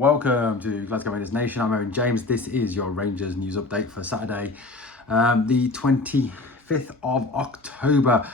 Welcome to Glasgow Rangers Nation. I'm Owen James. This is your Rangers news update for Saturday, the 25th of October.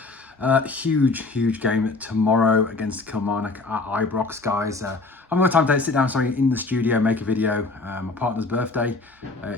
Huge game tomorrow against Kilmarnock at Ibrox, guys. I haven't got time to sit down, in the studio, make a video. My partner's birthday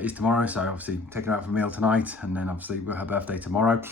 is tomorrow, so obviously taking her out for a meal tonight, and then obviously her birthday tomorrow.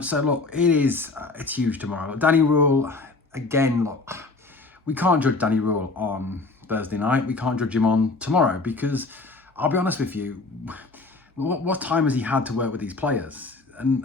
So look, it's huge tomorrow. Danny Rule, again, look, we can't judge Danny Rule on Thursday night. We can't judge him on tomorrow because I'll be honest with you, what time has he had to work with these players? And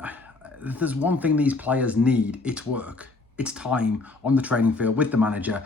if there's one thing these players need, it's work. It's time on the training field with the manager,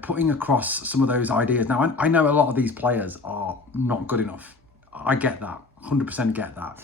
putting across some of those ideas. Now, I know a lot of these players are not good enough. I get that, 100% get that.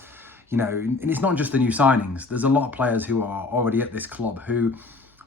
And it's not just the new signings. There's a lot of players who are already at this club who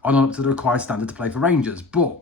are not up to the required standard to play for Rangers. But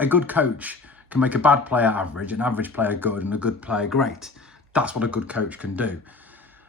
a good coach can make a bad player average, an average player good, and a good player great. That's what a good coach can do.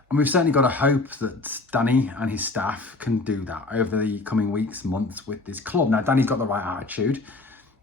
And we've certainly got to hope that Danny and his staff can do that over the coming weeks, months with this club. Now, Danny's got the right attitude,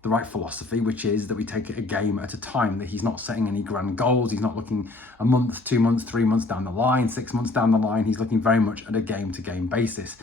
the right philosophy, which is that we take it a game at a time, that he's not setting any grand goals. He's not looking a month, 2 months, 3 months down the line, 6 months down the line. He's looking very much at a game-to-game basis.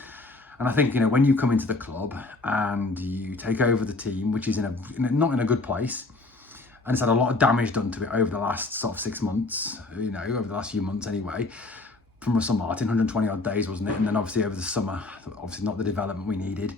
And I think, when you come into the club and you take over the team, which is not in a good place, and it's had a lot of damage done to it over the last sort of 6 months, over the last few months anyway, from Russell Martin, 120 odd days, wasn't it? And then obviously over the summer, obviously not the development we needed.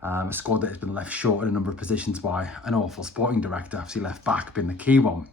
A squad that has been left short in a number of positions by an awful sporting director, obviously left back being the key one.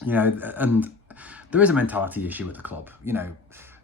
And there is a mentality issue at the club,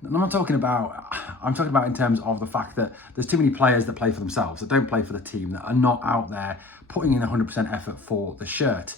I'm talking about in terms of the fact that there's too many players that play for themselves, that don't play for the team, that are not out there putting in 100% effort for the shirt.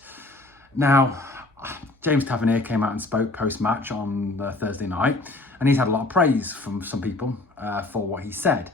Now, James Tavernier came out and spoke post-match on the Thursday night, and he's had a lot of praise from some people for what he said.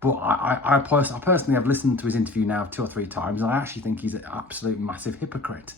But I personally have listened to his interview now 2 or 3 times, and I actually think he's an absolute massive hypocrite,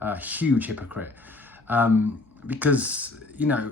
a huge hypocrite. Because,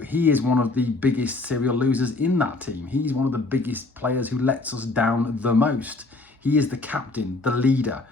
he is one of the biggest serial losers in that team. He's one of the biggest players who lets us down the most. He is the captain, the leader.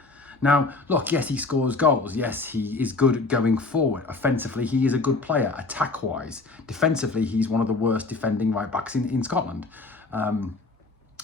Now, look, yes, he scores goals. Yes, he is good at going forward. Offensively, he is a good player, attack-wise. Defensively, he's one of the worst defending right-backs in Scotland.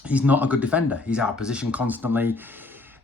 He's not a good defender. He's out of position constantly.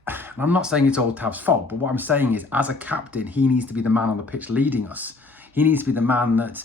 And I'm not saying it's all Tav's fault, but what I'm saying is, as a captain, he needs to be the man on the pitch leading us. He needs to be the man that,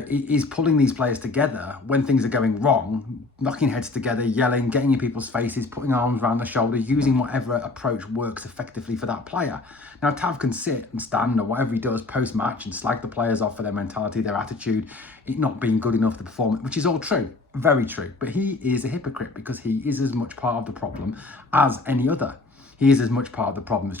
is pulling these players together when things are going wrong, knocking heads together, yelling, getting in people's faces, putting arms around the shoulder, using whatever approach works effectively for that player. Now, Tav can sit and stand or whatever he does post-match and slag the players off for their mentality, their attitude, it not being good enough to perform, which is all true, very true. But he is a hypocrite because he is as much part of the problem as any other. He is as much part of the problem as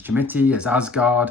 Chimiti, as Asgard,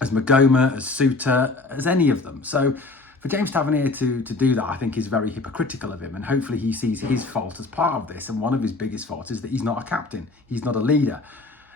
as Magoma, as Suter, as any of them. So for James Tavernier to do that, I think is very hypocritical of him. And hopefully he sees his fault as part of this. And one of his biggest faults is that he's not a captain. He's not a leader.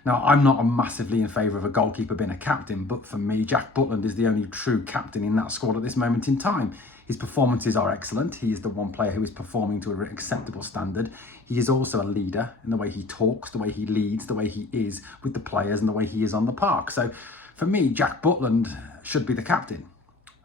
Now, I'm not massively in favour of a goalkeeper being a captain, but for me, Jack Butland is the only true captain in that squad at this moment in time. His performances are excellent. He is the one player who is performing to an acceptable standard. He is also a leader in the way he talks, the way he leads, the way he is with the players, and the way he is on the park. So for me, Jack Butland should be the captain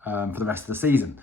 for the rest of the season.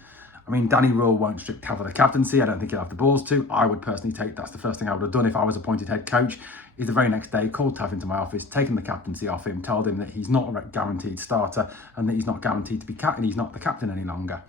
I mean, Danny Rule won't strip Tav of the captaincy. I don't think he'll have the balls to. I would personally that's the first thing I would have done if I was appointed head coach, is the very next day called Tav into my office, taken the captaincy off him, told him that he's not a guaranteed starter and that he's not guaranteed to be captain. He's not the captain any longer.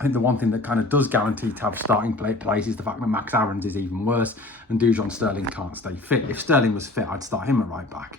I think the one thing that kind of does guarantee Tav's starting place is the fact that Max Aarons is even worse and Dujon Sterling can't stay fit. If Sterling was fit, I'd start him at right back.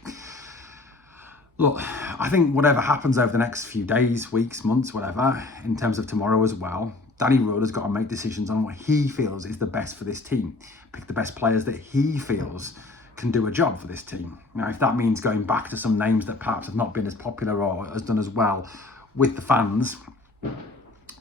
Look, I think whatever happens over the next few days, weeks, months, whatever, in terms of tomorrow as well, Danny Rule has got to make decisions on what he feels is the best for this team. Pick the best players that he feels can do a job for this team. Now, if that means going back to some names that perhaps have not been as popular or has done as well with the fans,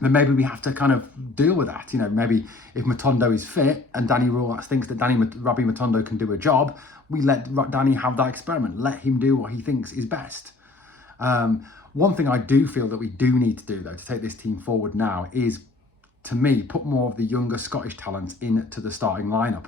then maybe we have to kind of deal with that. Maybe if Matondo is fit and Danny Rule thinks that Robbie Matondo can do a job, we let Danny have that experiment. Let him do what he thinks is best. One thing I do feel that we do need to do, though, to take this team forward now is, to me, put more of the younger Scottish talents into the starting lineup.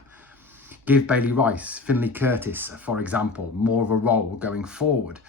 Give Bailey Rice, Finlay Curtis, for example, more of a role going forward.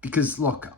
Because look,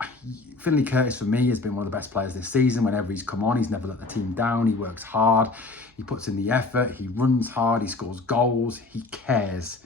Finlay Curtis for me has been one of the best players this season. Whenever he's come on, he's never let the team down. He works hard, he puts in the effort, he runs hard, he scores goals, he cares.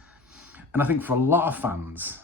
And I think for a lot of fans,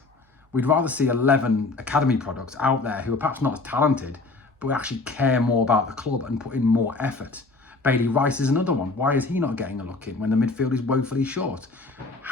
we'd rather see 11 academy products out there who are perhaps not as talented, but actually care more about the club and put in more effort. Bailey Rice is another one. Why is he not getting a look in when the midfield is woefully short?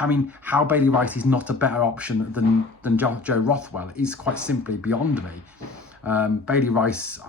I mean, how Bailey Rice is not a better option than Joe Rothwell is quite simply beyond me. Bailey Rice,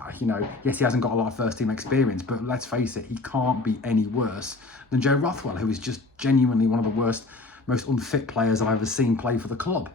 yes, he hasn't got a lot of first team experience, but let's face it, he can't be any worse than Joe Rothwell, who is just genuinely one of the worst, most unfit players I've ever seen play for the club.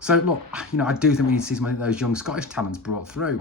So look, I do think we need to see some of those young Scottish talents brought through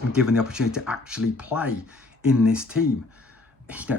and given the opportunity to actually play in this team.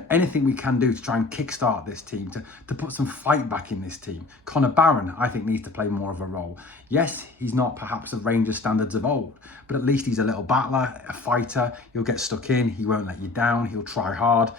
Anything we can do to try and kickstart this team, to put some fight back in this team. Connor Barron, I think, needs to play more of a role. Yes, he's not perhaps of Rangers standards of old, but at least he's a little battler, a fighter. He'll get stuck in, he won't let you down, he'll try hard,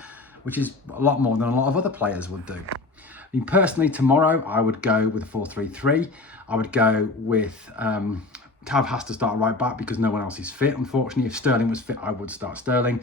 which is a lot more than a lot of other players would do. I mean, personally, tomorrow, I would go with a 4-3-3. I would go with Tav has to start right back because no one else is fit. Unfortunately, if Sterling was fit, I would start Sterling.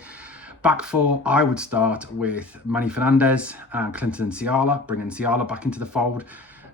Back four, I would start with Manny Fernandez and Clinton Ciala, bringing Ciala back into the fold.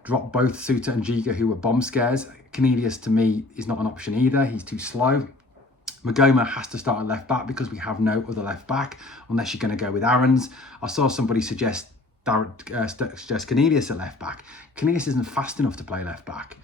Drop both Suter and Giga, who were bomb scares. Cornelius, to me, is not an option either. He's too slow. Magoma has to start at left back because we have no other left back, unless you're going to go with Aarons. I saw somebody suggest Cornelius at left back. Cornelius isn't fast enough to play left back.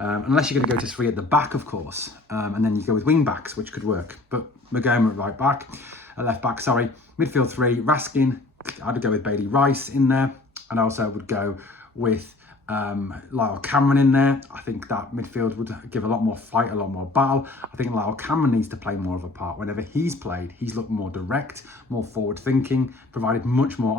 Unless you're going to go to three at the back, of course. And then you go with wing backs, which could work. But Magoma at right back. Left back, sorry. Midfield three, Raskin. I'd go with Bailey Rice in there. And I also would go with Lyle Cameron in there. I think that midfield would give a lot more fight, a lot more battle. I think Lyle Cameron needs to play more of a part. Whenever he's played, he's looked more direct, more forward thinking, provided much more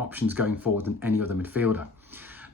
options going forward than any other midfielder.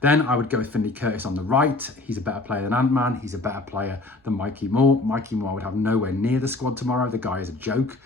Then I would go with Finlay Curtis on the right. He's a better player than Ant-Man. He's a better player than Mikey Moore. Mikey Moore would have nowhere near the squad tomorrow. The guy is a joke.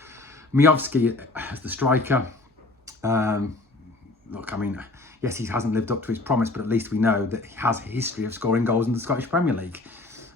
Miovski as the striker. Look, I mean, yes, he hasn't lived up to his promise, but at least we know that he has a history of scoring goals in the Scottish Premier League.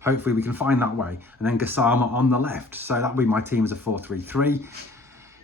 Hopefully we can find that way. And then Gassama on the left. So that would be my team as a 4-3-3.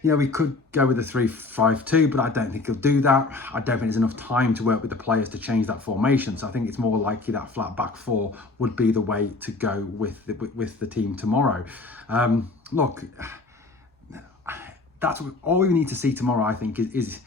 We could go with a 3-5-2, but I don't think he'll do that. I don't think there's enough time to work with the players to change that formation. So I think it's more likely that flat back four would be the way to go with the team tomorrow. Look, that's all we need to see tomorrow, I think, is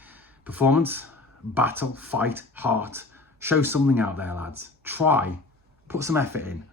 performance, battle, fight, heart. Show something out there, lads. Try, put some effort in.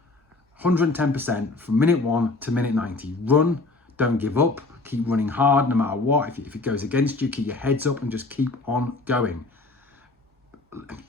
110% from minute 1 to minute 90. Run, don't give up. Keep running hard no matter what. If it goes against you, keep your heads up and just keep on going.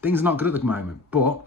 Things are not good at the moment, but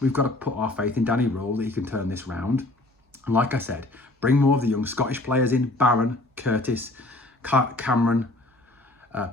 we've got to put our faith in Danny Rule that he can turn this round. And like I said, bring more of the young Scottish players in. Barron, Curtis, Cameron,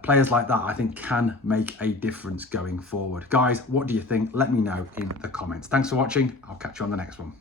players like that I think can make a difference going forward. Guys, what do you think? Let me know in the comments. Thanks for watching. I'll catch you on the next one.